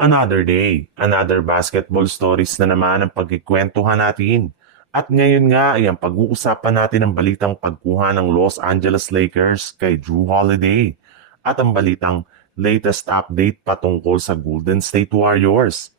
Another day, another basketball stories na naman ang pagkikwentuhan natin. At ngayon nga ay ang pag-uusapan natin ang balitang pagkuha ng Los Angeles Lakers kay Drew Holiday at ang balitang latest update patungkol sa Golden State Warriors.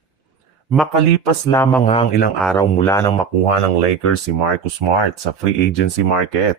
Makalipas lamang ang ilang araw mula nang makuha ng Lakers si Marcus Smart sa free agency market,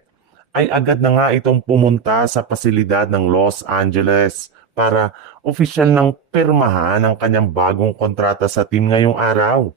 ay agad na nga itong pumunta sa pasilidad ng Los Angeles para opisyal ng pirmahan ang kanyang bagong kontrata sa team ngayong araw.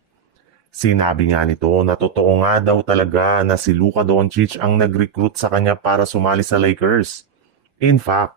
Sinabi nga nito na totoo nga daw talaga na si Luka Doncic ang nag-recruit sa kanya para sumali sa Lakers. In fact,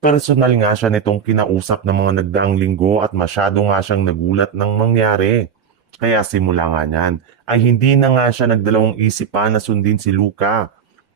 personal nga siya nitong kinausap ng mga nagdaang linggo at masyado nga siyang nagulat ng mangyari. Kaya simula nga niyan ay hindi na nga siya nagdalawang isip pa na sundin si Luka.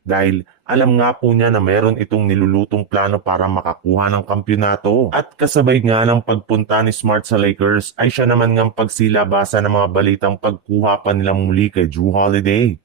Dahil alam nga po niya na meron itong nilulutong plano para makakuha ng kampyonato. At kasabay nga ng pagpunta ni Smart sa Lakers ay siya naman ngang pagsilabasa ng mga balitang pagkuha pa nilang muli kay Drew Holiday.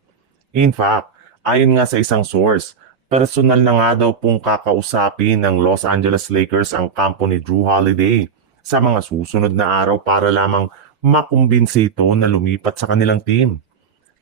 In fact, ayon nga sa isang source, personal na nga daw pong kakausapin ng Los Angeles Lakers ang kampo ni Drew Holiday sa mga susunod na araw para lamang makumbinsi ito na lumipat sa kanilang team.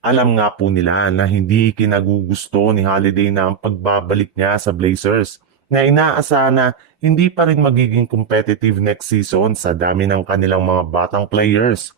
Alam nga po nila na hindi kinagugusto ni Holiday na ang pagbabalik niya sa Blazers na inaasahan na hindi pa rin magiging competitive next season sa dami ng kanilang mga batang players.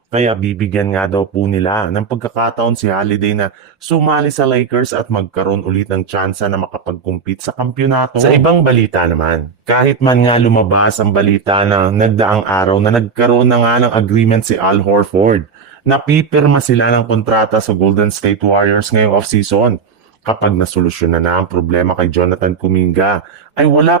Kaya bibigyan nga daw po nila ng pagkakataon si Holiday na sumali sa Lakers at magkaroon ulit ng tsansa na makapag-compete sa kampyonato. Sa ibang balita naman, kahit man nga lumabas ang balita na nagdaang araw na nagkaroon na nga ng agreement si Al Horford, napipirma sila ng kontrata sa Golden State Warriors ngayong off-season. Kapag nasolusyonan na ang problema kay Jonathan Kuminga, ay wala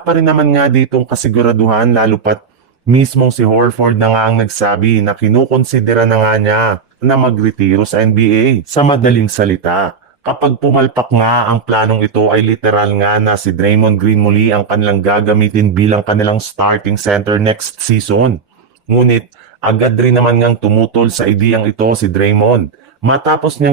pa rin naman nga ditong kasiguraduhan lalo pat mismong si Horford na nga ang nagsabi na kinukonsidera na nga niya na magretiro sa NBA. Sa madaling salita, kapag pumalpak nga ang planong ito ay literal nga na si Draymond Green muli ang kanilang gagamitin bilang kanilang starting center next season. Ngunit agad rin naman ngang tumutol sa ideyang ito si Draymond matapos niyang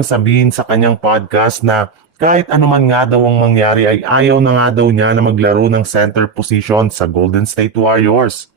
sabihin sa kanyang podcast na kahit anuman nga daw ang mangyari ay ayaw na nga daw niya na maglaro ng center position sa Golden State Warriors.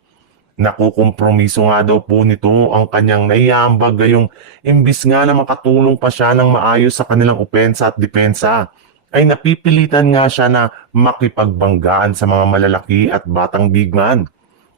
Nakukompromiso nga daw po nito ang kanyang naiambag gayong imbis nga na makatulong pa siya ng maayos sa kanilang opensa at depensa, ay napipilitan nga siya na makipagbanggaan sa mga malalaki at batang big man.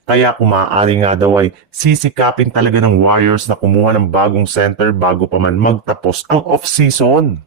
Kaya kung maaari nga daw ay sisikapin talaga ng Warriors na kumuha ng bagong center bago pa man magtapos ang off-season.